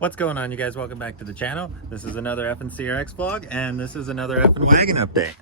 What's going on, you guys? Welcome back to the channel. This is another EF'n CRX vlog, and this is another EF'n wagon update.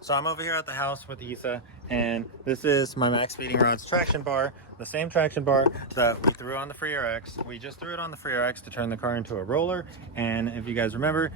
So I'm over here at the house with Isa, and this is my maXpeedingrods traction bar, the same traction bar that we threw on the Free RX. We just threw it on the Free RX to turn the car into a roller, and if you guys remember,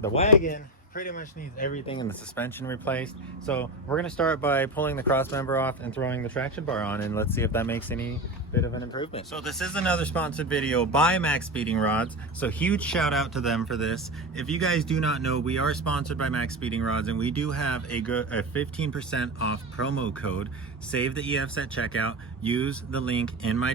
the wagon pretty much needs everything in the suspension replaced. So we're gonna start by pulling the cross member off and throwing the traction bar on, and let's see if that makes any bit of an improvement. So this is another sponsored video by maXpeedingrods, so huge shout out to them for this. If you guys do not know, we are sponsored by maXpeedingrods, and we do have a 15% off promo code. Save the EFs at checkout. Use the link in my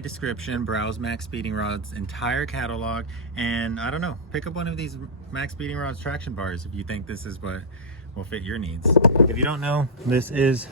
description. Browse maXpeedingrods entire catalog, and I don't know, pick up one of these maXpeedingrods traction bars if you think this is what will fit your needs. If you don't know, this is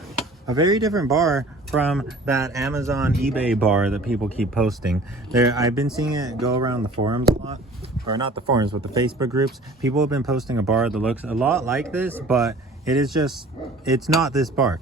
a very different bar from that Amazon eBay bar that people keep posting. I've been seeing it go around the forums a lot, or not the forums, but the Facebook groups. People have been posting a bar that looks a lot like this, but it's not this bar.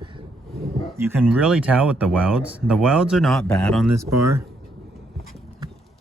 You can really tell with the welds. The welds are not bad on this bar.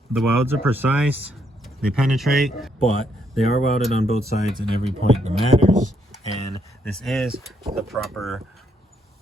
The welds are precise, they penetrate, but they are welded on both sides at every point that matters. And this is the proper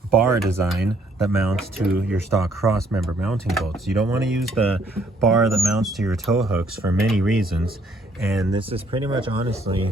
bar design that mounts to your stock cross member mounting bolts. You don't want to use the bar that mounts to your tow hooks for many reasons, and this is pretty much honestly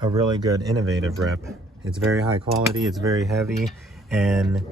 a really good innovative rep. It's very high quality, it's very heavy, and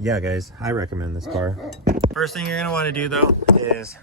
yeah guys, I recommend this bar. First thing you're going to want to do though is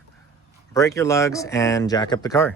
break your lugs and jack up the car.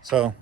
So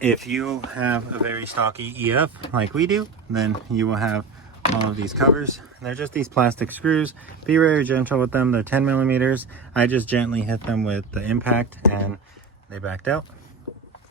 if you have a very stocky EF like we do, then you will have all of these covers. They're just these plastic screws. Be very gentle with them. They're 10 millimeters. I just gently hit them with the impact and they backed out.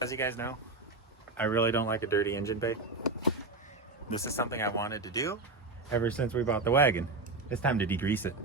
As you guys know, I really don't like a dirty engine bay. This is something I wanted to do ever since we bought the wagon. It's time to degrease it.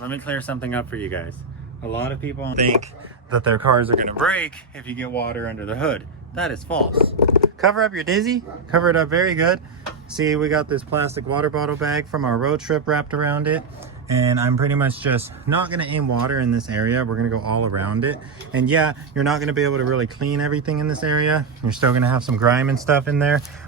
Let me clear something up for you guys. A lot of people think that their cars are going to break if you get water under the hood. That is false. Cover up your dizzy, cover it up very good. See, we got this plastic water bottle bag from our road trip wrapped around it, and I'm pretty much just not going to aim water in this area. We're going to go all around it, and yeah, you're not going to be able to really clean everything in this area. You're still going to have some grime and stuff in there,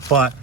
but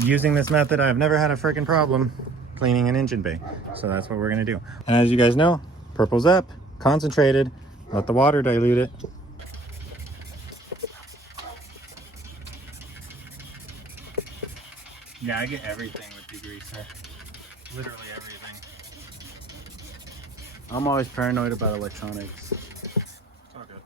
using this method, I've never had a freaking problem cleaning an engine bay. So that's what we're going to do. And as you guys know, purple's up, concentrated. Let the water dilute it. Yeah, I get everything with degreaser. Literally everything. I'm always paranoid about electronics. It's all good.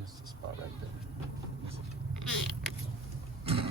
Just a spot right there.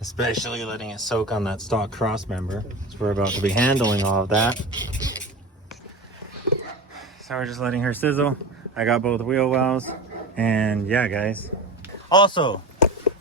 Especially letting it soak on that stock cross member. So we're about to be handling all of that. So we're just letting her sizzle. I got both wheel wells, and yeah guys. Also,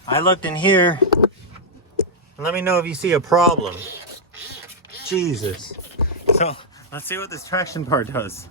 I looked in here, and let me know if you see a problem. Jesus. So let's see what this traction bar does.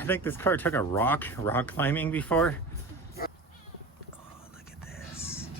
I think this car took a rock climbing before. Oh, look at this.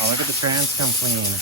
Oh, look at the trans come clean.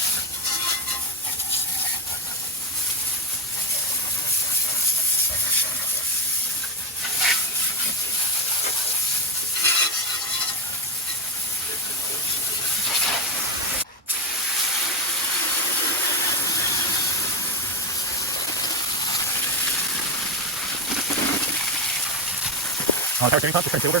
Oh, can you touch the filter?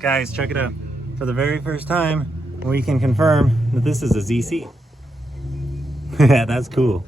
Guys, check it out. For the very first time, we can confirm that this is a ZC. Yeah, that's cool.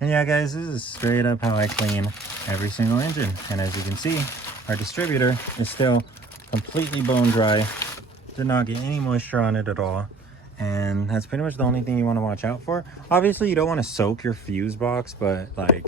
And yeah guys, this is straight up how I clean every single engine. And as you can see, our distributor is still completely bone dry Did not get any moisture on it at all. And that's pretty much the only thing you want to watch out for. Obviously, you don't want to soak your fuse box, but like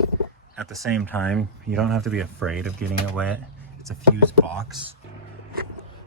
at the same time, you don't have to be afraid of getting it wet. It's a fuse box.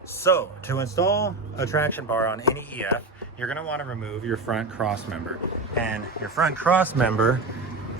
So to install a traction bar on any EF, you're going to want to remove your front cross member. And your front cross member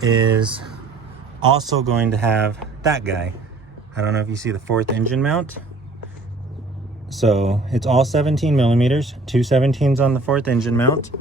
is also going to have that guy. I don't know if you see the 4th engine mount. So it's all 17 millimeters, 2 17s on the 4th engine mount.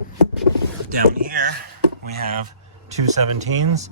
Down here, we have 2 17s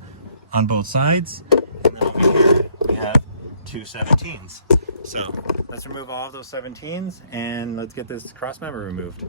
on both sides. And then over here, we have 2 17s. So let's remove all of those 17s and let's get this cross member removed.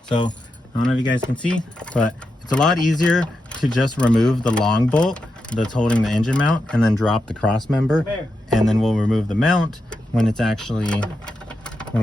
So I don't know if you guys can see, but it's a lot easier to just remove the long bolt that's holding the engine mount and then drop the cross member. And then we'll remove the mount when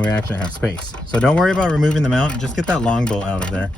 we actually have space. So don't worry about removing the mount, just get that long bolt out of there.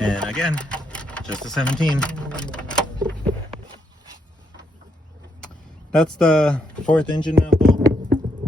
And again, just a 17. That's the 4th engine mount bolt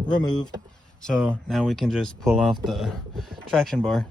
removed. So now we can just pull off the traction bar,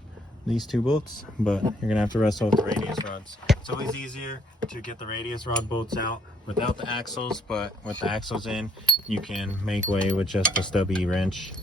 these 2 bolts, but you're gonna have to wrestle with the radius rods. It's always easier to get the radius rod bolts out without the axles, but with the axles in, you can make way with just a stubby wrench.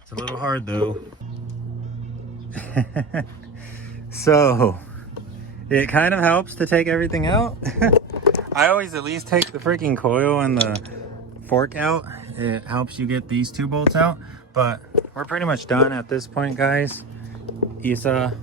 It's a little hard though. So it kind of helps to take everything out. I always at least take the freaking coil and the fork out. It helps you get these 2 bolts out, but we're pretty much done at this point, guys. Isa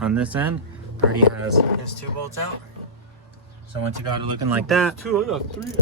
on this end already has his 2 bolts out. So once you got it looking like that, 2, I got 3.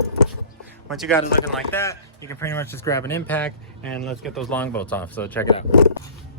once you got it looking like that, you can pretty much just grab an impact and let's get those long bolts off. So check it out.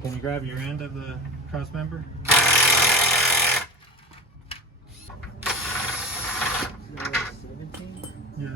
Can you grab your end of the cross member? Yeah.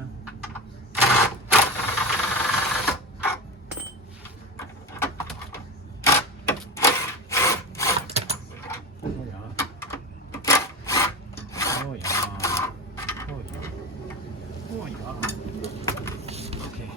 Okay.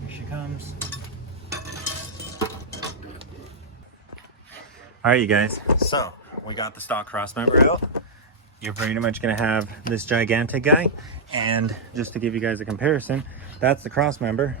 Here she comes. All right, you guys. So we got the stock cross member out. You're pretty much gonna have this gigantic guy. And just to give you guys a comparison, that's the cross member.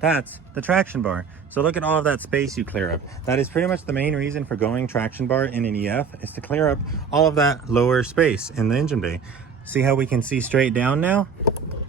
That's the traction bar. So look at all of that space you clear up. That is pretty much the main reason for going traction bar in an EF, is to clear up all of that lower space in the engine bay. See how we can see straight down now?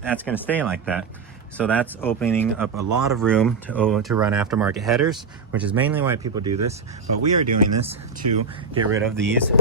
That's gonna stay like that. So that's opening up a lot of room to run aftermarket headers, which is mainly why people do this. But we are doing this to get rid of these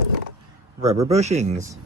rubber bushings.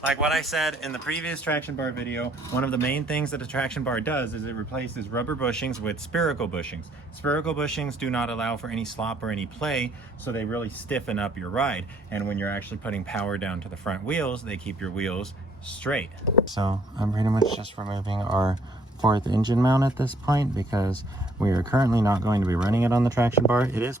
Like what I said in the previous traction bar video, one of the main things that a traction bar does is it replaces rubber bushings with spherical bushings. Spherical bushings do not allow for any slop or any play, so they really stiffen up your ride. And when you're actually putting power down to the front wheels, they keep your wheels straight. So I'm pretty much just removing our 4th engine mount at this point because we are currently not going to be running it on the traction bar. It is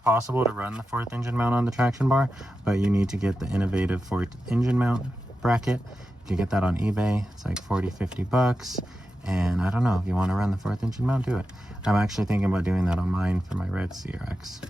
possible to run the 4th engine mount on the traction bar, but you need to get the innovative 4th engine mount bracket. You can get that on eBay. It's like 40-50 bucks. And I don't know, if you want to run the 4th engine mount, do it. I'm actually thinking about doing that on mine for my red CRX.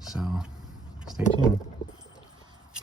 So stay tuned.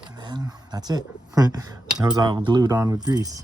And then that's it. That was all glued on with grease.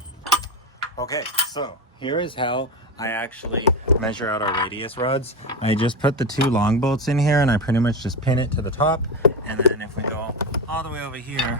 Okay, so here is how I actually measure out our radius rods. I just put the 2 long bolts in here and I pretty much just pin it to the top. And then if we go all the way over here,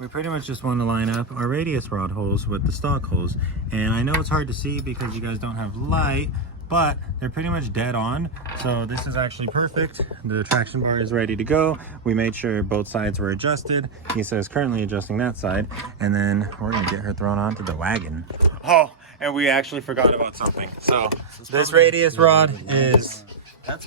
we pretty much just want to line up our radius rod holes with the stock holes. And I know it's hard to see because you guys don't have light, but they're pretty much dead on. So this is actually perfect. The traction bar is ready to go. We made sure both sides were adjusted. He says currently adjusting that side. And then we're gonna get her thrown onto the wagon. Oh, and we actually forgot about something. So this radius rod is... That's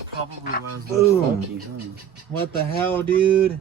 probably why it was Boom. funky, huh? What the hell, dude?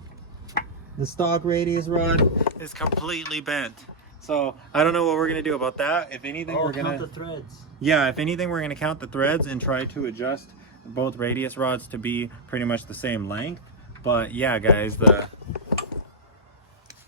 The stock radius rod is completely bent. So I don't know what we're gonna do about that. If anything, we're gonna count the threads. Yeah, if anything, we're gonna count the threads and try to adjust both radius rods to be pretty much the same length. But yeah, guys,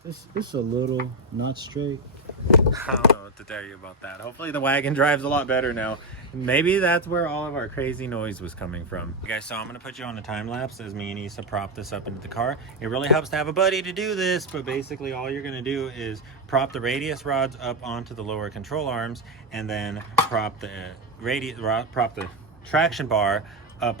It's a little not straight. I don't know what to tell you about that. Hopefully the wagon drives a lot better now. maybe that's where all of our crazy noise was coming from. Okay, so I'm gonna put you on a time lapse as me and Issa prop this up into the car. It really helps to have a buddy to do this, but basically all you're gonna do is prop the radius rods up onto the lower control arms, and then prop the traction bar up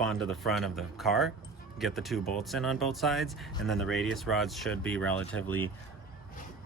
onto the front of the car. Get the 2 bolts in on both sides, and then the radius rods should be relatively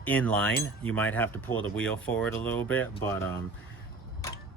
in line. You might have to pull the wheel forward a little bit, but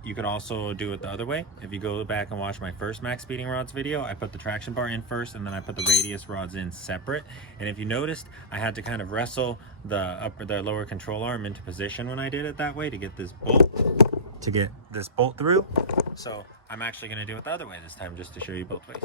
you could also do it the other way. If you go back and watch my first max speeding rods video, I put the traction bar in first, and then I put the radius rods in separate. And if you noticed, I had to kind of wrestle the lower control arm into position when I did it that way to get this bolt through. So I'm actually going to do it the other way this time, just to show you both ways.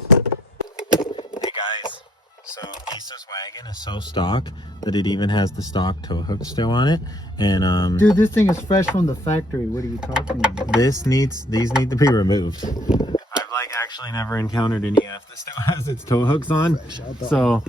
Hey guys, so Issa's wagon is so stock that it even has the stock tow hook still on it. And dude, this thing is fresh from the factory. What are you talking about? these need to be removed. I've like actually never encountered an EF that still has its tow hooks on, so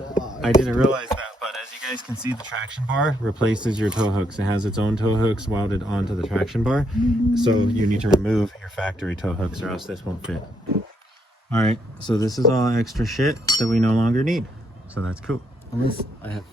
I didn't realize that. But as you guys can see, the traction bar replaces your tow hooks. It has its own tow hooks welded onto the traction bar, so you need to remove your factory tow hooks or else this won't fit. All right, so this is all extra shit that we no longer need, so that's cool. Unless I have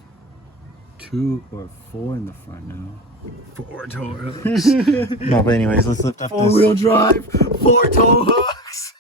2 or 4 in the front now. 4 tow hooks. No, but anyways, let's lift up this. 4-wheel drive, 4 tow hooks.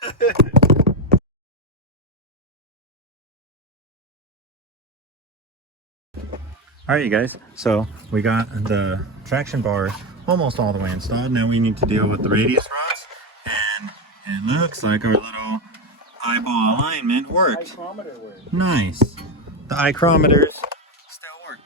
All right, you guys, so we got the traction bar almost all the way installed. Now we need to deal with the radius rods, and it looks like our little eyeball alignment worked. Nice. The ichrometers still work.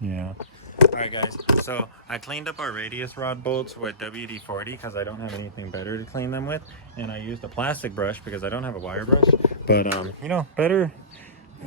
Yeah. All right, guys, so I cleaned up our radius rod bolts with WD-40 because I don't have anything better to clean them with, and I used a plastic brush because I don't have a wire brush. But you know,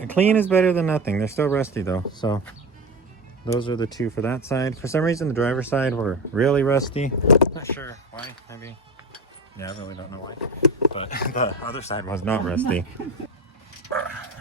clean is better than nothing. They're still rusty though, so those are the 2 for that side. For some reason the driver's side were really rusty. Not sure why. Maybe, yeah, I really don't know why, but the other side was not rusty.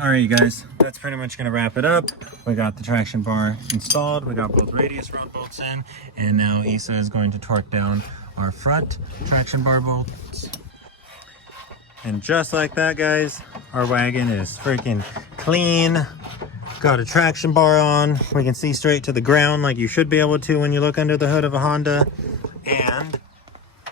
All right, you guys, that's pretty much gonna wrap it up. We got the traction bar installed, we got both radius rod bolts in, and now Issa is going to torque down our front traction bar bolts. And just like that, guys, our wagon is freaking clean. Got a traction bar on. We can see straight to the ground like you should be able to when you look under the hood of a Honda. And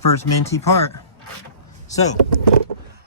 first minty part. So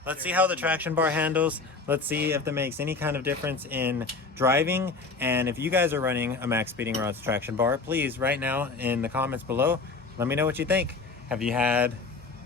let's see how the traction bar handles. Let's see if that makes any kind of difference in driving. And if you guys are running a Max Speeding Rods traction bar, please right now in the comments below, let me know what you think. Have you had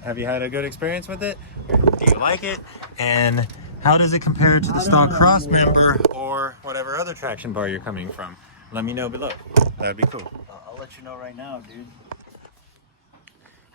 a good experience with it? Do you like it? And how does it compare to the stock cross member or whatever other traction bar you're coming from? Let me know below. That'd be cool. I'll let you know right now, dude.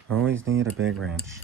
Always need a big wrench.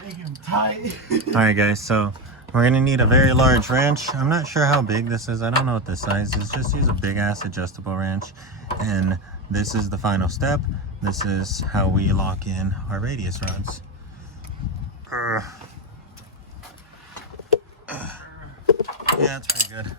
Make him tight. All right, guys, so we're gonna need a very large wrench. I'm not sure how big this is. I don't know what the size is. Just use a big ass adjustable wrench. And this is the final step. This is how we lock in our radius rods. Yeah, that's pretty good.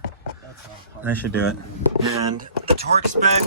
I should do it. And the torque spec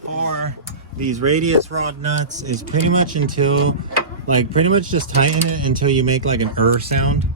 for these radius rod nuts is pretty much just tighten it until you make like an sound.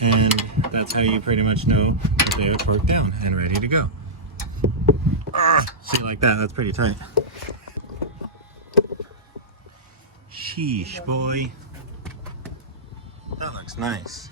And that's how you pretty much know that they are torqued down and ready to go. See, like that, that's pretty tight. Sheesh, boy. That looks nice.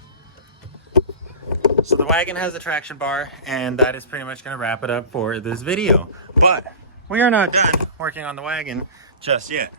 So the wagon has a traction bar, and that is pretty much going to wrap it up for this video. But we are not done working on the wagon just yet.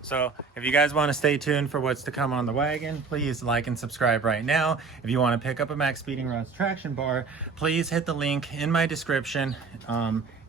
So if you guys want to stay tuned for what's to come on the wagon, please like and subscribe right now. If you want to pick up a Max Speeding Rods traction bar, please hit the link in my description.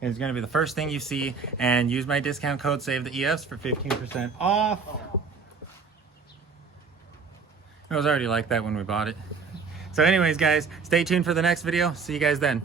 It's going to be the first thing you see, and use my discount code SAVETHEEFS for 15% off. It was already like that when we bought it. So anyways, guys, stay tuned for the next video. See you guys then.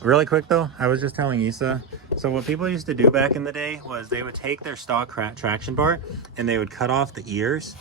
Really quick though, I was just telling Issa, so what people used to do back in the day was they would take their stock traction bar and they would cut off the ears,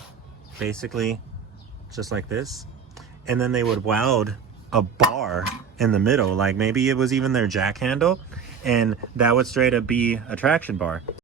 basically just like this, and then they would weld a bar in the middle, like maybe it was even their jack handle, and that would straight up be a traction bar.